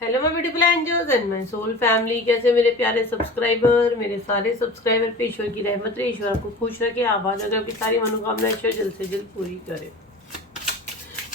Hello my beautiful angels and my soul family. कैसे मेरे प्यारे सब्सक्राइबर, मेरे सारे सब्सक्राइबर पे ईश्वर की रहमत रहे, ईश्वर आपको खुश रखे, आबाद रखे, आपकी सारी मनोकामनाएं ईश्वर जल्द से जल्द पूरी करे।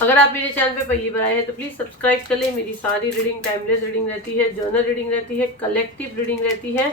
अगर आप मेरे चैनल पे पहली बार आए हैं तो प्लीज सब्सक्राइब कर ले। मेरी सारी रीडिंग टाइमलेस रीडिंग रहती है, जर्नल रीडिंग रहती है, कलेक्टिव रीडिंग रहती है।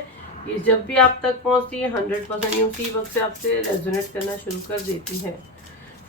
ये जब भी आप तक पहुंचती है 100% ये उसी वक्त से आपसे रेजोनेट करना शुरू कर देती है।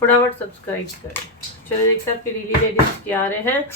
फटाफट सब्सक्राइब करें। चलिए देखते हैं आपके डेली गाइडेंस क्या आ रहे हैं,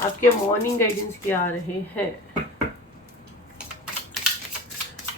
आपके मॉर्निंग गाइडेंस क्या आ रहे हैं।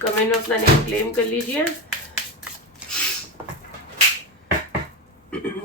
कमेंट में अपना नेम क्लेम कर लीजिए।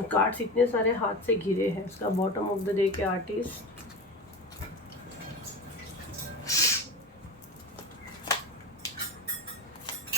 कार्ड्स इतने सारे हाथ से घिरे हैं। इसका बॉटम ऑफ द डे के आर्टिस्ट,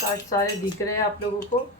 कार्ड सारे दिख रहे हैं आप लोगों को।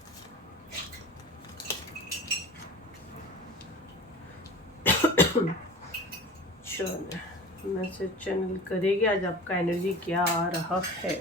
मैसेज चैनल करेगी आज आपका एनर्जी क्या आ रहा है।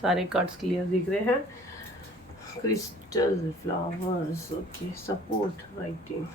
सारे कार्ड्स क्लियर दिख रहे हैं। Crystal, flowers, okay, support, writing.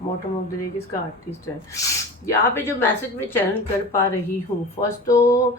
Bottom of the day किसका आर्टिस्ट है। यहाँ पे जो मैसेज मैं चैनल कर पा रही हूँ, फर्स्ट तो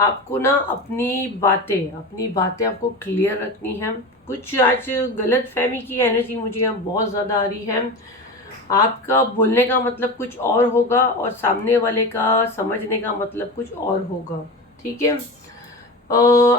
आपको ना अपनी बातें आपको क्लियर रखनी है। कुछ आज गलत फहमी की एनर्जी मुझे यहाँ बहुत ज़्यादा आ रही है। आपका बोलने का मतलब कुछ और होगा और सामने वाले का समझने का मतलब कुछ और होगा, ठीक है।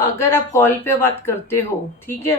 अगर आप कॉल पे बात करते हो, ठीक है,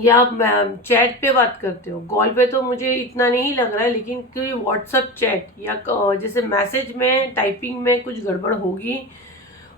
या आप चैट पे बात करते हो, कॉल पे तो मुझे इतना नहीं लग रहा है, लेकिन कोई व्हाट्सअप चैट या जैसे मैसेज में टाइपिंग में कुछ गड़बड़ होगी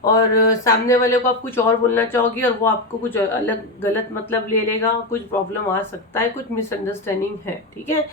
और सामने वाले को आप कुछ और बोलना चाहोगी और वो आपको कुछ अलग गलत मतलब ले लेगा, कुछ प्रॉब्लम आ सकता है, कुछ मिसअंडरस्टैंडिंग है, ठीक है।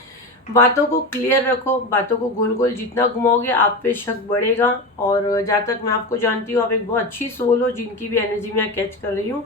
बातों को क्लियर रखो, बातों को गोल गोल जितना घुमाओगे आप पे शक बढ़ेगा। और जहाँ तक मैं आपको जानती हूँ, आप एक बहुत अच्छी सोल हो जिनकी भी एनर्जी मैं कैच कर रही हूँ।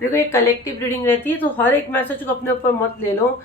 देखो एक कलेक्टिव रीडिंग रहती है, तो हर एक मैसेज को अपने ऊपर मत ले लो।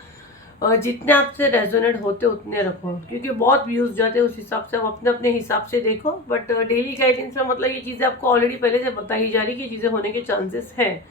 जितने आपसे रेजोनेट होते उतने रखो, क्योंकि बहुत व्यूज जाते हैं, उस हिसाब से आप अपने अपने हिसाब से देखो। बट डेली गाइडेंस में मतलब ये चीज़ें आपको ऑलरेडी पहले से बताई जा रही कि चीज़ें होने के चांसेस हैं,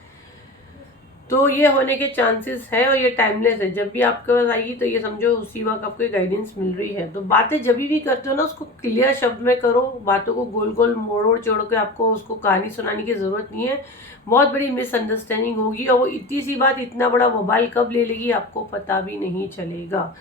तो ये होने के चांसेस है और ये टाइमलेस है। जब भी आपके पास आएगी तो ये समझो उसी वक्त आपको गाइडेंस मिल रही है। तो बातें जब भी करते हो ना, उसको क्लियर शब्द में करो, बातों को गोल गोल मोड़ चोड़ के आपको उसको कहानी सुनाने की जरूरत नहीं है। बहुत बड़ी मिसअंडरस्टैंडिंग होगी और वो इतनी सी बात इतना बड़ा मोबाइल कब ले लेगी आपको पता भी नहीं चलेगा।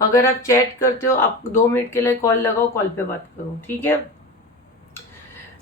अगर आप चैट करते हो, आप 2 मिनट के लिए कॉल लगाओ, कॉल पे बात करो, ठीक है।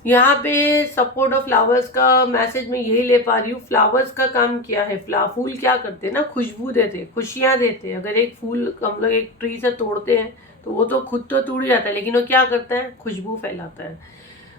यहाँ पे सपोर्ट ऑफ फ्लावर्स का मैसेज मैं यही ले पा रही हूँ। फ्लावर्स का काम क्या है, फूल क्या करते हैं ना, खुशबू देते, खुशियाँ देते। अगर एक फूल हम लोग एक ट्री से तोड़ते हैं तो वो तो खुद तो टूट जाता है, लेकिन वो क्या करता है, खुशबू फैलाता है।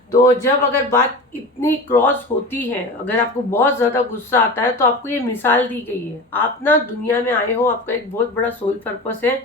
तो जब अगर बात इतनी क्रॉस होती है, अगर आपको बहुत ज़्यादा गुस्सा आता है, तो आपको ये मिसाल दी गई है। आप ना दुनिया में आए हो, आपका एक बहुत बड़ा सोल पर्पस है,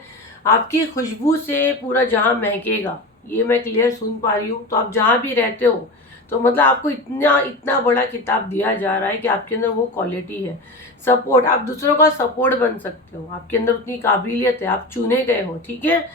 आपकी खुशबू से पूरा जहां महकेगा, ये मैं क्लियर सुन पा रही हूँ। तो आप जहां भी रहते हो, तो मतलब आपको इतना इतना बड़ा किताब दिया जा रहा है कि आपके अंदर वो क्वालिटी है। सपोर्ट, आप दूसरों का सपोर्ट बन सकते हो, आपके अंदर उतनी काबिलियत है, आप चुने गए हो, ठीक है।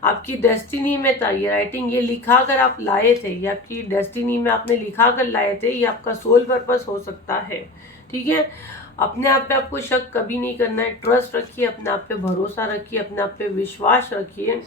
आपकी डेस्टिनी में था ये राइटिंग, ये लिखा कर आप लाए थे, ये आपकी डेस्टिनी में आपने लिखा कर लाए थे, ये आपका सोल पर्पस हो सकता है, ठीक है। अपने आप पे आपको शक कभी नहीं करना है, ट्रस्ट रखिए, अपने आप पे भरोसा रखिए, अपने आप पे विश्वास रखिए।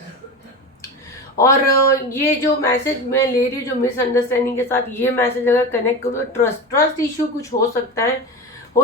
और ये जो मैसेज मैं ले रही हूँ, जो मिसअंडरस्टैंडिंग के साथ ये मैसेज अगर कनेक्ट करूँ, तो ट्रस्ट इशू कुछ हो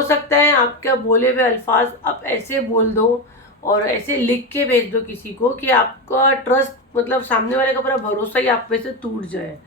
सकता है आपका बोले हुए अल्फाज आप ऐसे बोल दो और ऐसे लिख के भेज दो किसी को कि आपका ट्रस्ट मतलब सामने वाले का पूरा भरोसा ही आप पे से टूट जाए।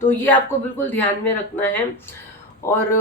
तो ये आपको बिल्कुल ध्यान में रखना है। और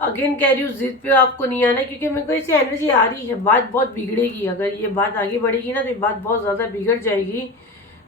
अगेन कह रही हूँ, जिद पे आपको नहीं आना है, क्योंकि मेरे को ऐसी एनर्जी आ रही है, बात बहुत बिगड़ेगी। अगर ये बात आगे बढ़ेगी ना, तो ये बात बहुत ज़्यादा बिगड़ जाएगी।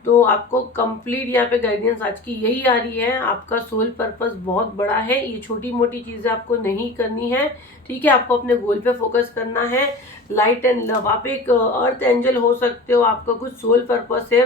तो आपको कंप्लीट यहाँ पे गाइडेंस आज की यही आ रही है। आपका सोल पर्पस बहुत बड़ा है, ये छोटी मोटी चीज़ें आपको नहीं करनी है, ठीक है। आपको अपने गोल पे फोकस करना है। लाइट एंड लव, आप एक अर्थ एंजल हो सकते हो, आपका कुछ सोल पर्पस है।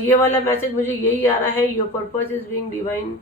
ये वाला मैसेज मुझे यही आ रहा है, your purpose is being divine,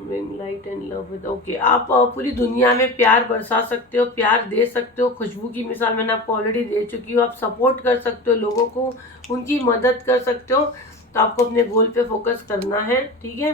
light and love with, okay. आप पूरी दुनिया में प्यार बरसा सकते हो, प्यार दे सकते हो। खुशबू की मिसाल मैंने आपको ऑलरेडी दे चुकी हूँ। आप सपोर्ट कर सकते हो लोगों को, उनकी मदद कर सकते हो। तो आपको अपने गोल पे फोकस करना है, ठीक है।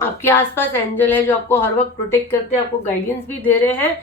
आपके आसपास एंजल है जो आपको हर वक्त प्रोटेक्ट करते हैं, आपको गाइडेंस भी दे रहे हैं।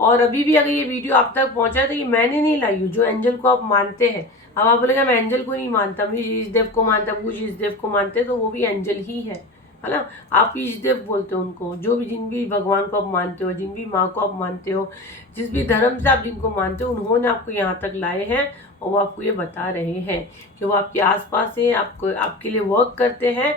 और अभी भी अगर ये वीडियो आप तक पहुंचा है तो ये मैंने नहीं लाई हूँ, जो एंजल को आप मानते हैं अब आप बोलेगा मैं एंजल को नहीं मानता, मैं ईश देव को मानता, कुछ ईश देव को मानते, तो वो भी एंजल ही है ना। आप ईश देव बोलते हो उनको, जो भी जिन भी भगवान को आप मानते हो, जिन भी माँ को आप मानते हो, जिस भी धर्म से आप जिनको मानते हो, उन्होंने आपको यहाँ तक लाए हैं और वो आपको ये बता रहे हैं कि वो आपके आसपास हैं, आपको आपके लिए वर्क करते हैं।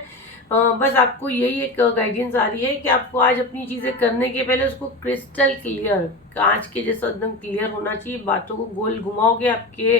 बस आपको यही एक गाइडेंस आ रही है कि आपको आज अपनी चीज़ें करने के पहले उसको क्रिस्टल क्लियर, कांच के जैसा एकदम क्लियर होना चाहिए। बातों को गोल घुमाओगे, आपके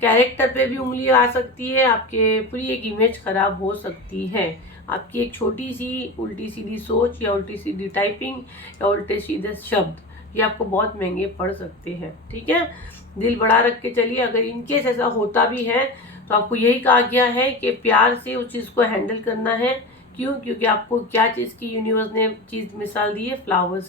कैरेक्टर पे भी उंगली आ सकती है, आपके पूरी एक इमेज खराब हो सकती है। आपकी एक छोटी सी उल्टी सीधी सोच या उल्टी सीधी टाइपिंग या उल्टे सीधे शब्द ये आपको बहुत महंगे पड़ सकते हैं। ठीक है, दिल बड़ा रख के चलिए। अगर इनकेस ऐसा होता भी है तो आपको यही कहा गया है कि प्यार से उस चीज़ को हैंडल करना है। क्यों? क्योंकि आपको क्या चीज़ की यूनिवर्स ने चीज़ मिसाल दी है, फ्लावर्स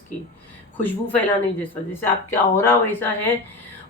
की, खुशबू फैलाने जैसा। जैसे आपका ऑरा वैसा है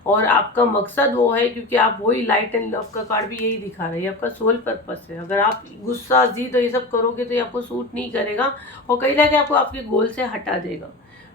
और आपका मकसद वो है, क्योंकि आप वही लाइट एंड लव का कार्ड भी यही दिखा रही है, आपका सोल पर्पस है। अगर आप गुस्सा जिद ये सब करोगे तो ये आपको सूट नहीं करेगा और कहीं ना कहीं आपको आपके गोल से हटा देगा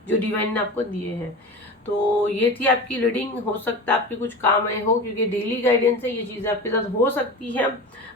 जो डिवाइन ने आपको दिए हैं। तो ये थी आपकी रीडिंग, हो सकता है आपके कुछ काम आए हो, क्योंकि डेली गाइडेंस है, ये चीज़ें आपके साथ हो सकती है।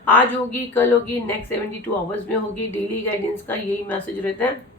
आज होगी, कल होगी, नेक्स्ट 72 आवर्स में होगी। डेली गाइडेंस का यही मैसेज रहता है।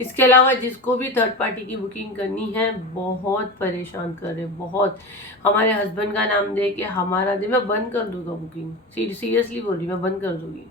इसके अलावा जिसको भी थर्ड पार्टी की बुकिंग करनी है, बहुत परेशान कर रहे, बहुत हमारे हस्बैंड का नाम दे के हमारा दे, मैं बंद कर दूंगा बुकिंग, सीरियसली बोल रही, मैं बंद कर दूंगी।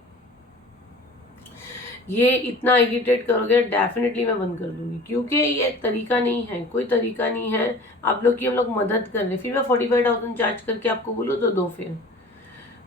ये इतना इरिटेट करोगे डेफिनेटली मैं बंद कर दूंगी, क्योंकि ये तरीका नहीं है, कोई तरीका नहीं है। आप लोग की हम लोग मदद कर रहे, फिर मैं 45,000 चार्ज करके आपको बोलूँ तो दो फिर।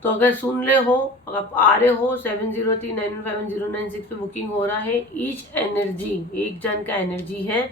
तो अगर सुन रहे हो, अगर आप आ रहे हो, 7039151096 पे बुकिंग हो रहा है। ईच एनर्जी एक जन का एनर्जी है,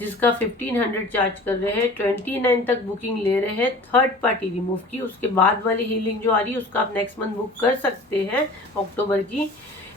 जिसका 1500 चार्ज कर रहे हैं। 29 तक बुकिंग ले रहे हैं थर्ड पार्टी रिमूव की। उसके बाद वाली हीलिंग जो आ रही है उसका आप नेक्स्ट मंथ बुक कर सकते हैं, अक्टूबर की।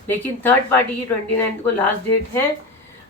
लेकिन थर्ड पार्टी की 29 को लास्ट डेट है।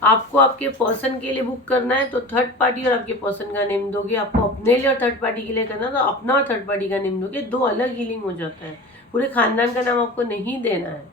आपको आपके पर्सन के लिए बुक करना है तो थर्ड पार्टी और आपके पर्सन का नेम दोगे। आपको अपने लिए और थर्ड पार्टी के लिए करना तो अपना और थर्ड पार्टी का नेम दोगे, दो अलग हीलिंग हो जाता है। पूरे खानदान का नाम आपको नहीं देना है,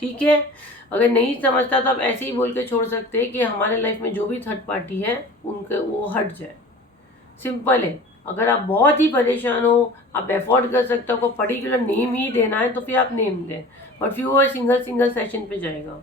ठीक है। अगर नहीं समझता तो आप ऐसे ही बोल के छोड़ सकते हैं कि हमारे लाइफ में जो भी थर्ड पार्टी है उनके वो हट जाए, सिंपल है। अगर आप बहुत ही परेशान हो, आप अफोर्ड कर सकते हो, आपको पर्टिकुलर नेम ही देना है तो फिर आप नेम दें, और फिर वो सिंगल सेशन पे जाएगा।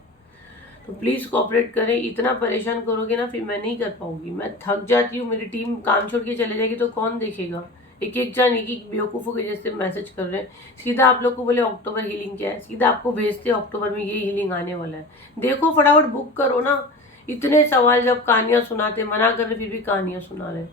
तो प्लीज़ कोऑपरेट करें। इतना परेशान करोगे ना फिर मैं नहीं कर पाऊंगी, मैं थक जाती हूँ, मेरी टीम काम छोड़ के चले जाएगी तो कौन देखेगा। एक एक जन एक एक बेवकूफ़ों के जैसे मैसेज कर रहे हैं। सीधा आप लोग को बोले अक्टूबर हीलिंग क्या है, सीधा आपको भेजते अक्टूबर में ये हीलिंग आने वाला है। देखो फटाफट बुक करो ना। इतने सवाल जब कहानियाँ सुनाते, मना कर रहे फिर भी कहानियाँ सुना रहे,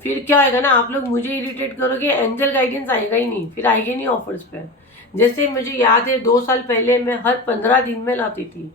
फिर क्या आएगा ना। आप लोग मुझे इरिटेट करोगे, एंजल गाइडेंस आएगा ही नहीं, फिर आएगा नहीं ऑफर्स पे। जैसे मुझे याद है 2 साल पहले मैं हर 15 दिन में लाती थी,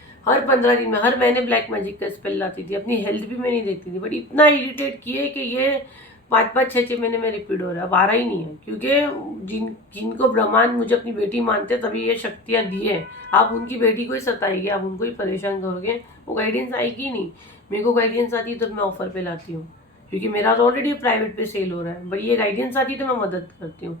हर 15 दिन में, हर महीने ब्लैक मैजिक का स्पेल लाती थी। अपनी हेल्थ भी मैं नहीं देखती थी, बट इतना इरिटेट किए कि ये 5-5, 6-6 महीने में रिपीट हो रहा है। अब आ रहा ही नहीं है, क्योंकि जिनको ब्रह्मांड मुझे अपनी बेटी मानते तभी ये शक्तियाँ दी है। आप उनकी बेटी को ही सताएंगे, आप उनको ही परेशान करोगे, वो गाइडेंस आएगी नहीं। मेरे को गाइडेंस आती है तो मैं ऑफर पे लाती हूँ, क्योंकि मेरा तो ऑलरेडी प्राइवेट पे सेल हो रहा है, बट ये गाइडेंस आती है तो मैं मदद करती हूँ।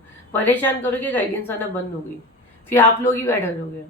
परेशान करोगे, गाइडेंस आना बंद हो गई, फिर आप लोग ही बैठे रहोगे।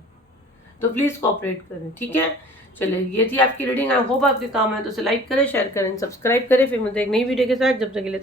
तो प्लीज़ कोऑपरेट करें, ठीक है। चलिए, ये थी आपकी रीडिंग। आई होप आपके काम है तो उसे लाइक करें, शेयर करें, सब्सक्राइब करें। फिर मिलते हैं एक नई वीडियो के साथ। जब तक के लिए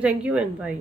थैंक यू एंड बाय।